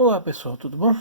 Olá pessoal, tudo bom?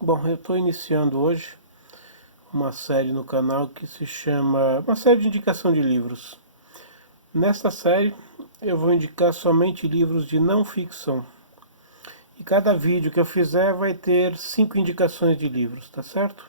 Bom, eu estou iniciando hoje uma série no canal que se chama uma série de indicação de livros. Nesta série eu vou indicar somente livros de não ficção. E cada vídeo que eu fizer vai ter 5 indicações de livros, tá certo?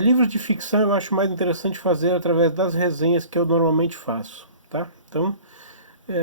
Livros de ficção eu acho mais interessante fazer através das resenhas que eu normalmente faço, tá? Então,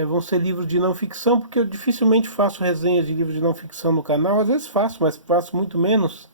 vão ser livros de não ficção, porque eu dificilmente faço resenhas de livros de não ficção no canal. Às vezes faço, mas faço muito menos.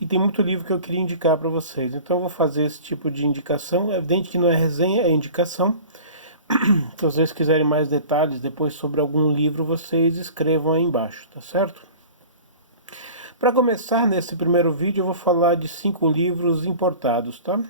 E tem muito livro que eu queria indicar para vocês. Então eu vou fazer esse tipo de indicação. É evidente que não é resenha, é indicação. Se vocês quiserem mais detalhes depois sobre algum livro, vocês escrevam aí embaixo, tá certo? Para começar, nesse primeiro vídeo eu vou falar de 5 livros importados, tá?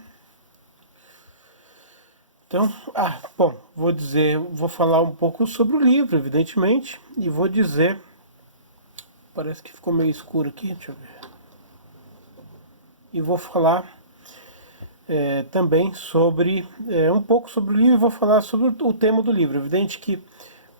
Então, vou falar um pouco sobre o livro, evidentemente, e vou dizer, parece que ficou meio escuro aqui, deixa eu ver. E vou falar também sobre um pouco sobre o livro e vou falar sobre o tema do livro. Evidente que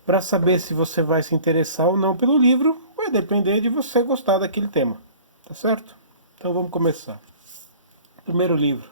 para saber se você vai se interessar ou não pelo livro, vai depender de você gostar daquele tema, tá certo? Então vamos começar. Primeiro livro,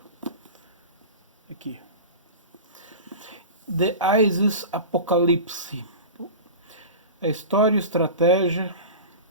aqui. The ISIS Apocalypse. A história, estratégia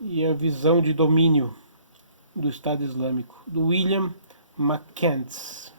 e a visão de domínio do Estado Islâmico, do William Mackenzie.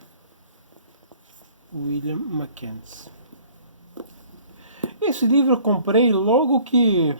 Esse livro eu comprei logo que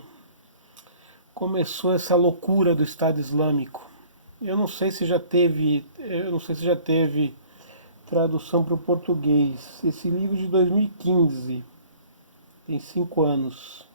começou essa loucura do Estado Islâmico. Eu não sei se já teve tradução para o português. Esse livro de 2015, tem 5 anos,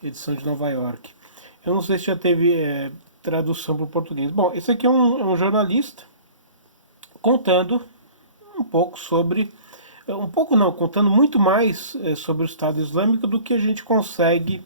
edição de Nova York. Eu não sei se já teve tradução para o português. Bom, esse aqui é um jornalista contando um pouco sobre, contando muito mais sobre o Estado Islâmico do que a gente consegue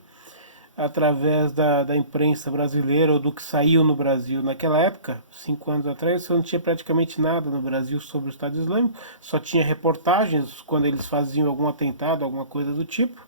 através da imprensa brasileira ou do que saiu no Brasil. Naquela época, 5 anos atrás, você não tinha praticamente nada no Brasil sobre o Estado Islâmico, só tinha reportagens quando eles faziam algum atentado, alguma coisa do tipo.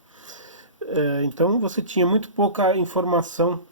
Então você tinha muito pouca informação,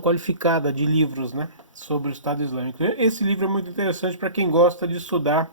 qualificada de livros, né, sobre o Estado Islâmico. Esse livro é muito interessante para quem gosta de estudar,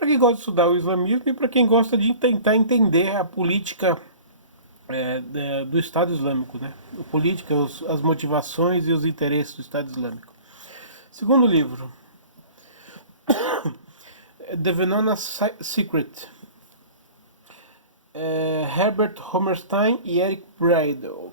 o islamismo e para quem gosta de tentar entender a política do Estado Islâmico, né? A política, as motivações e os interesses do Estado Islâmico. Segundo livro, The Venona Secret, Herbert Hammerstein e Eric Bradel.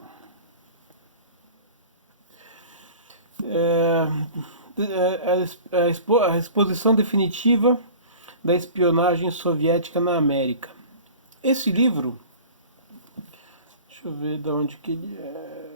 A exposição definitiva da espionagem soviética na América. Esse livro, deixa eu ver de onde que ele é.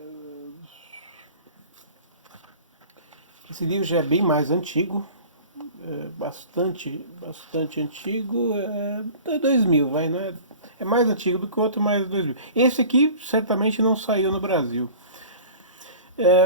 Esse livro já é bem mais antigo, bastante antigo, é 2000, vai, né? É mais antigo do que o outro, mas 2000. Esse aqui certamente não saiu no Brasil.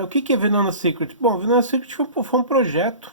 O que é Venona Secret? Bom, Venona Secret foi um projeto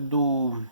do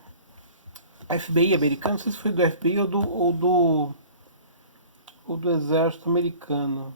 FBI americano, não sei se foi do FBI ou do Exército americano.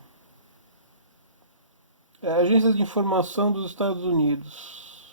Agência de Informação dos Estados Unidos.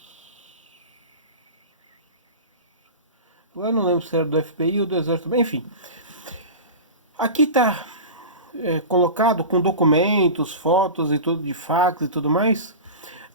Agora não lembro se era do FBI ou do Exército, enfim. Aqui está colocado com documentos, fotos e tudo de fax e tudo mais,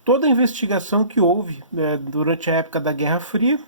toda a investigação que houve durante a época da Guerra Fria.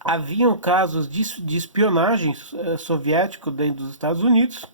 Haviam casos de espionagem soviético dentro dos Estados Unidos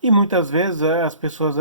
e muitas vezes as pessoas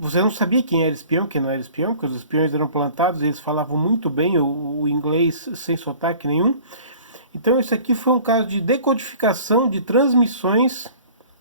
você não sabia quem era espião, quem não era espião, porque os espiões eram plantados e eles falavam muito bem o inglês sem sotaque nenhum. Então isso aqui foi um caso de decodificação de transmissões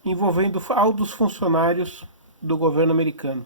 envolvendo altos funcionários do governo americano.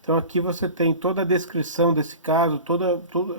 Então aqui você tem toda a descrição desse caso,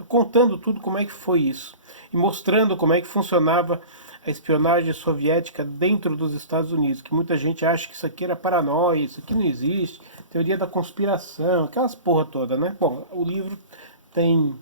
contando tudo como é que foi isso. E mostrando como é que funcionava a espionagem soviética dentro dos Estados Unidos. Que muita gente acha que isso aqui era paranoia, isso aqui não existe, teoria da conspiração, aquelas porra toda, né? Bom, o livro tem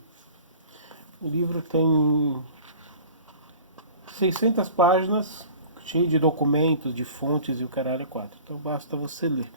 600 páginas, cheio de documentos, de fontes e o caralho é quatro. Então basta você ler.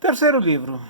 Terceiro livro.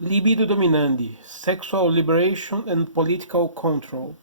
Libido Dominandi, Sexual Liberation and Political Control,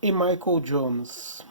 e Michael Jones.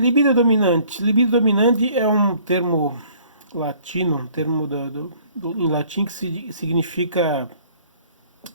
Libido dominante. Libido dominante é um termo latino, um termo em latim que significa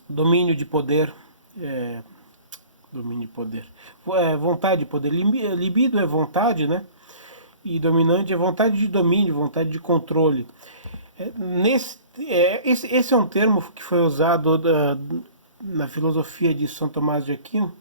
domínio de poder. Domínio de poder. Vontade de poder. Libido é vontade, né? E dominante é vontade de domínio, vontade de controle. Esse é um termo que foi usado na filosofia de São Tomás de Aquino,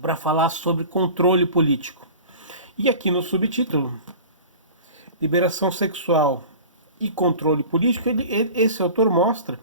para falar sobre controle político. E aqui no subtítulo, Liberação Sexual e Controle Político, esse autor mostra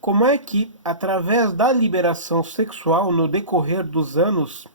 como é que, através da liberação sexual, no decorrer dos anos,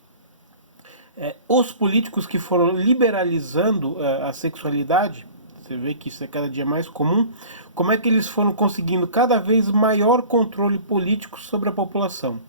os políticos que foram liberalizando a sexualidade, você vê que isso é cada dia mais comum, como é que eles foram conseguindo cada vez maior controle político sobre a população.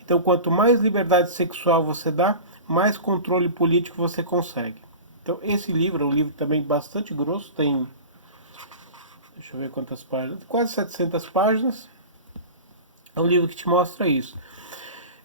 Então, quanto mais liberdade sexual você dá, mais controle político você consegue. Então, esse livro é um livro também bastante grosso, tem, deixa eu ver quantas páginas, quase 700 páginas. É um livro que te mostra isso.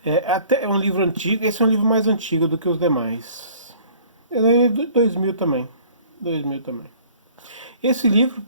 É um livro antigo, esse é um livro mais antigo do que os demais. É de 2000 também. 2000 também. Esse livro,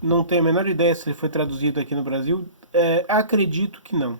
não tenho a menor ideia se ele foi traduzido aqui no Brasil, acredito que não.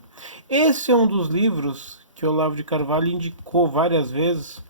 Esse é um dos livros que o Olavo de Carvalho indicou várias vezes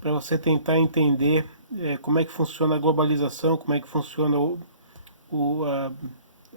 para você tentar entender como é que funciona a globalização, como é que funciona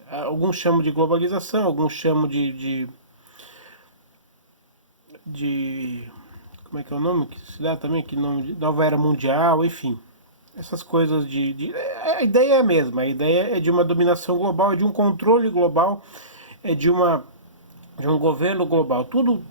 alguns chamam de globalização, alguns chamam de como é que é o nome que se dá também, que nome de nova era mundial, enfim. Essas coisas a ideia é a mesma, a ideia é de uma dominação global, é de um controle global, é de um governo global. Tudo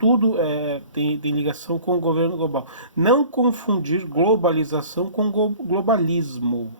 tem ligação com o governo global. Não confundir globalização com globalismo.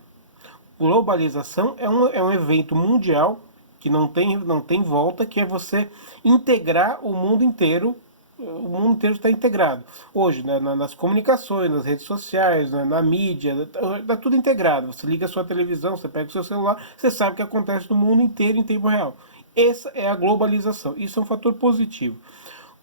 Globalização é um evento mundial que não tem volta, que é você integrar o mundo inteiro. O mundo inteiro está integrado. Hoje, né, nas comunicações, nas redes sociais, na mídia, está tudo integrado. Você liga a sua televisão, você pega o seu celular, você sabe o que acontece no mundo inteiro em tempo real. Essa é a globalização. Isso é um fator positivo.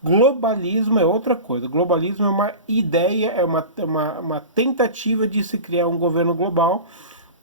Globalismo é outra coisa. Globalismo é uma ideia, é uma tentativa de se criar um governo global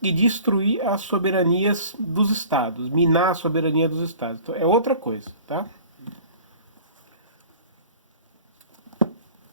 e destruir as soberanias dos estados, minar a soberania dos estados. Então, é outra coisa, tá?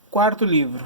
Quarto livro.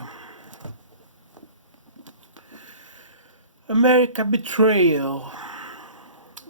America Betrayal,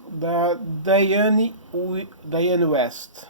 da Diane West.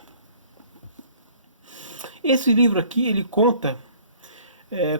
Esse livro aqui, ele conta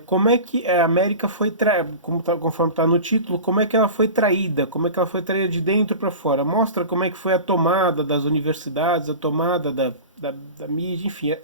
como é que a América foi conforme está no título, como é que ela foi traída, como é que ela foi traída de dentro para fora. Mostra como é que foi a tomada das universidades, a tomada da mídia, enfim,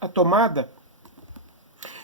a tomada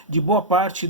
de boa parte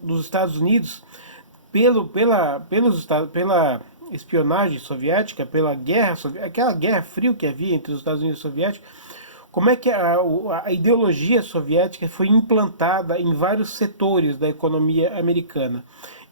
dos Estados Unidos pela espionagem soviética, pela guerra soviética, aquela guerra fria que havia entre os Estados Unidos e soviéticos, como é que a ideologia soviética foi implantada em vários setores da economia americana.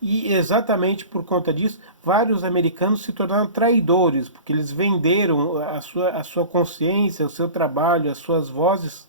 E exatamente por conta disso, vários americanos se tornaram traidores, porque eles venderam a sua consciência, o seu trabalho, as suas vozes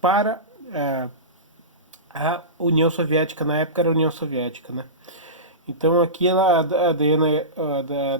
para a União Soviética. Na época era a União Soviética, né? Então aqui a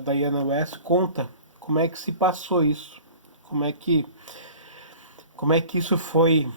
Diana West conta como é que se passou isso, como é que isso foi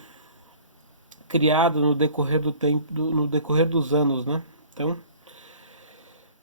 criado no decorrer do tempo, no decorrer dos anos, né? Então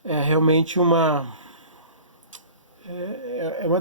é realmente uma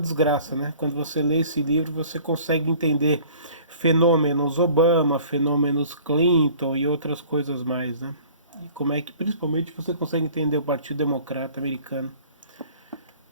desgraça, né? Quando você lê esse livro, você consegue entender fenômenos Obama, fenômenos Clinton e outras coisas mais, né? E como é que, principalmente, você consegue entender o Partido Democrata americano.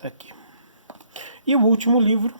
Tá aqui. E o último livro,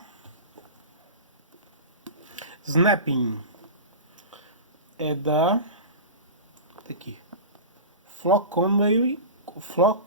Snapping, é da aqui, Flock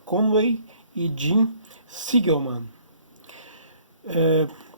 Conway e Jim Siegelman.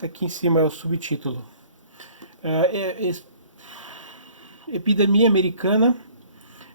aqui em cima é o subtítulo. Epidemia Americana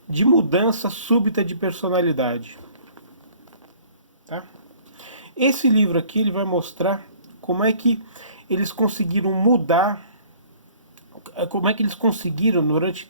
de Mudança Súbita de Personalidade. Tá? Esse livro aqui ele vai mostrar como é que eles conseguiram mudar, como é que eles conseguiram durante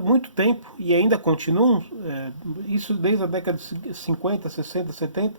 muito tempo, e ainda continuam, isso desde a década de 50, 60, 70,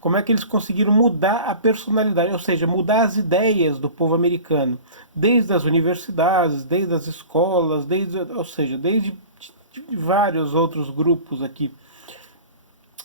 como é que eles conseguiram mudar a personalidade, ou seja, mudar as ideias do povo americano, desde as universidades, desde as escolas, ou seja, desde vários outros grupos aqui.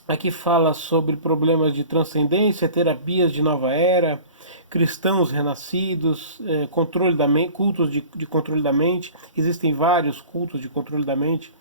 Aqui fala sobre problemas de transcendência, terapias de nova era, cristãos renascidos, controle da mente, cultos de controle da mente. Existem vários cultos de controle da mente.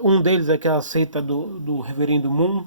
Um deles é aquela seita do Reverendo Moon.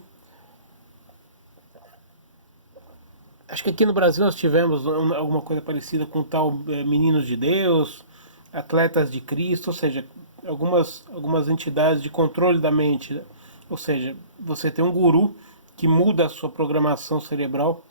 Acho que aqui no Brasil nós tivemos alguma coisa parecida com o tal Meninos de Deus, Atletas de Cristo, ou seja, algumas entidades de controle da mente. Ou seja, você tem um guru que muda a sua programação cerebral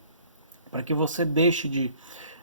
para que você deixe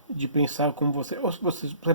de pensar como você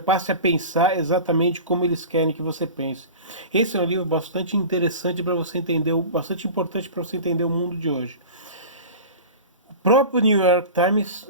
passe a pensar exatamente como eles querem que você pense. Esse é um livro bastante interessante para você entender, bastante importante para você entender o mundo de hoje. O próprio New York Times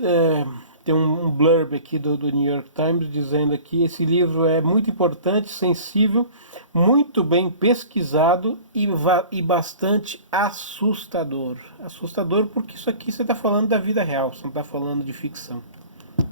tem um blurb aqui do New York Times dizendo que esse livro é muito importante, sensível, muito bem pesquisado e bastante assustador. Assustador porque isso aqui você está falando da vida real, você não está falando de ficção.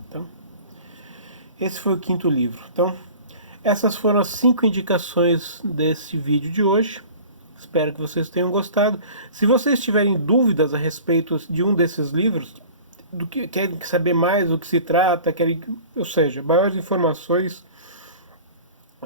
Então, esse foi o 5º livro. Então, essas foram as 5 indicações desse vídeo de hoje. Espero que vocês tenham gostado. Se vocês tiverem dúvidas a respeito de um desses livros, querem saber mais do que se trata, ou seja, maiores informações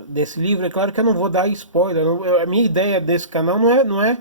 desse livro, é claro que eu não vou dar spoiler. A minha ideia desse canal não é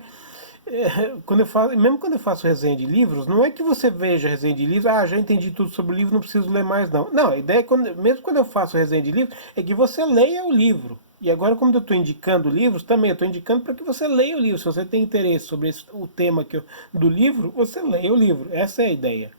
mesmo quando eu faço resenha de livros, não é que você veja a resenha de livros, já entendi tudo sobre o livro, não preciso ler mais não. Não, a ideia é, mesmo quando eu faço resenha de livro, é que você leia o livro. E agora, como eu estou indicando livros, também eu estou indicando para que você leia o livro. Se você tem interesse sobre o tema do livro, você leia o livro. Essa é a ideia.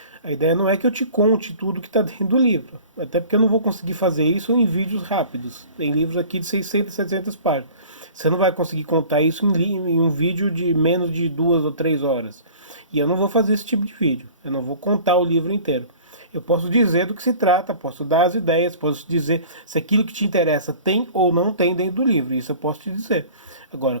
A ideia não é que eu te conte tudo que está dentro do livro. Até porque eu não vou conseguir fazer isso em vídeos rápidos. Tem livros aqui de 600, 700 páginas. Você não vai conseguir contar isso em um vídeo de menos de 2 ou 3 horas. E eu não vou fazer esse tipo de vídeo. Eu não vou contar o livro inteiro. Eu posso dizer do que se trata, posso dar as ideias, posso dizer se aquilo que te interessa tem ou não tem dentro do livro. Isso eu posso te dizer. Agora,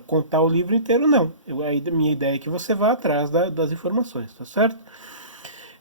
contar o livro inteiro, não. A minha ideia é que você vá atrás das informações, tá certo?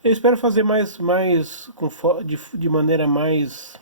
Eu espero fazer de maneira mais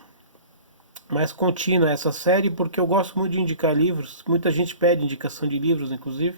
contínua essa série, porque eu gosto muito de indicar livros. Muita gente pede indicação de livros, inclusive.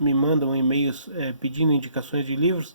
Me mandam e-mails pedindo indicações de livros.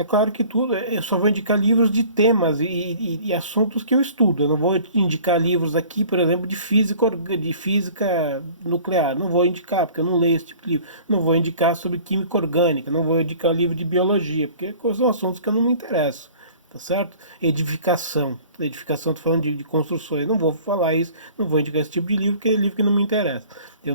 É claro que eu só vou indicar livros de temas e assuntos que eu estudo. Eu não vou indicar livros aqui, por exemplo, de física nuclear. Não vou indicar, porque eu não leio esse tipo de livro. Não vou indicar sobre química orgânica. Não vou indicar livro de biologia, porque são assuntos que eu não me interesso. Tá certo? Edificação, estou falando de construções. Não vou falar isso, não vou indicar esse tipo de livro, porque é livro que não me interessa. Eu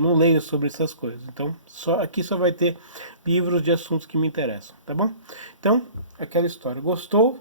não leio sobre essas coisas. Então, aqui só vai ter livros de assuntos que me interessam, tá bom? Então, aquela história. Gostou?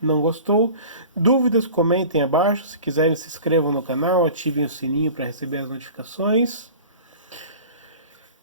Não gostou? Dúvidas? Comentem abaixo. Se quiserem, se inscrevam no canal, ativem o sininho para receber as notificações.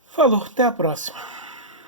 Falou, até a próxima.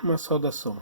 Uma saudação.